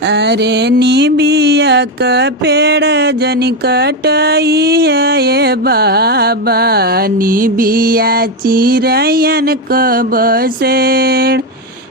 अरे निबिया का पेड़ जन कटाई है ये बाबा, निबिया चिरैयन क बसेड़।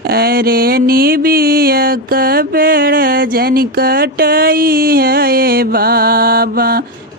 अरे निबिया का पेड़ जन कटाई है ये बाबा,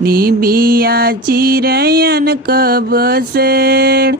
निबिया चिरैयन क बसेड़।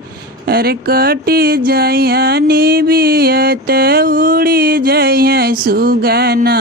अरे कटी जइया निबिया त उड़ी जइया सुगना,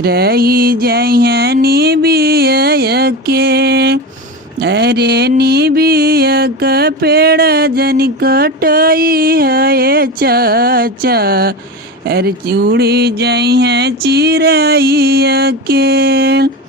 रही जइया निबिया के। अरे निबिया का पेड़ जन कटाई है ये चाचा, अरे उड़ी जइया चिरैया के।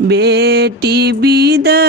बेटी विदा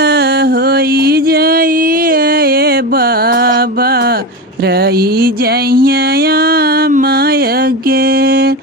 होई जाइए बाबा, रही जइया माया के।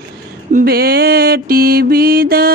बेटी विदा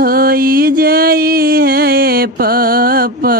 होई जाइए पापा,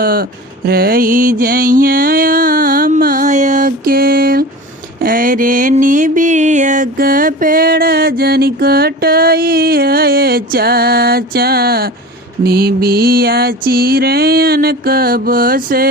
रही जइया माया के। अरे निबिया का पेड़ जन कटाई है चाचा, निबिया चिरैयन क बसे।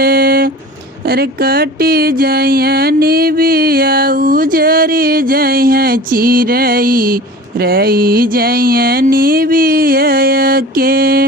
अरे कटी जइया निबिया उजरी जइया चिरई, रही जइया निबिया के।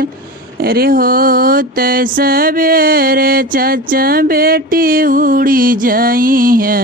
अरे होत सवेरे चाचा बेटी उड़ी जइया,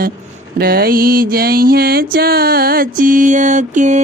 रही जइया चाचिया के।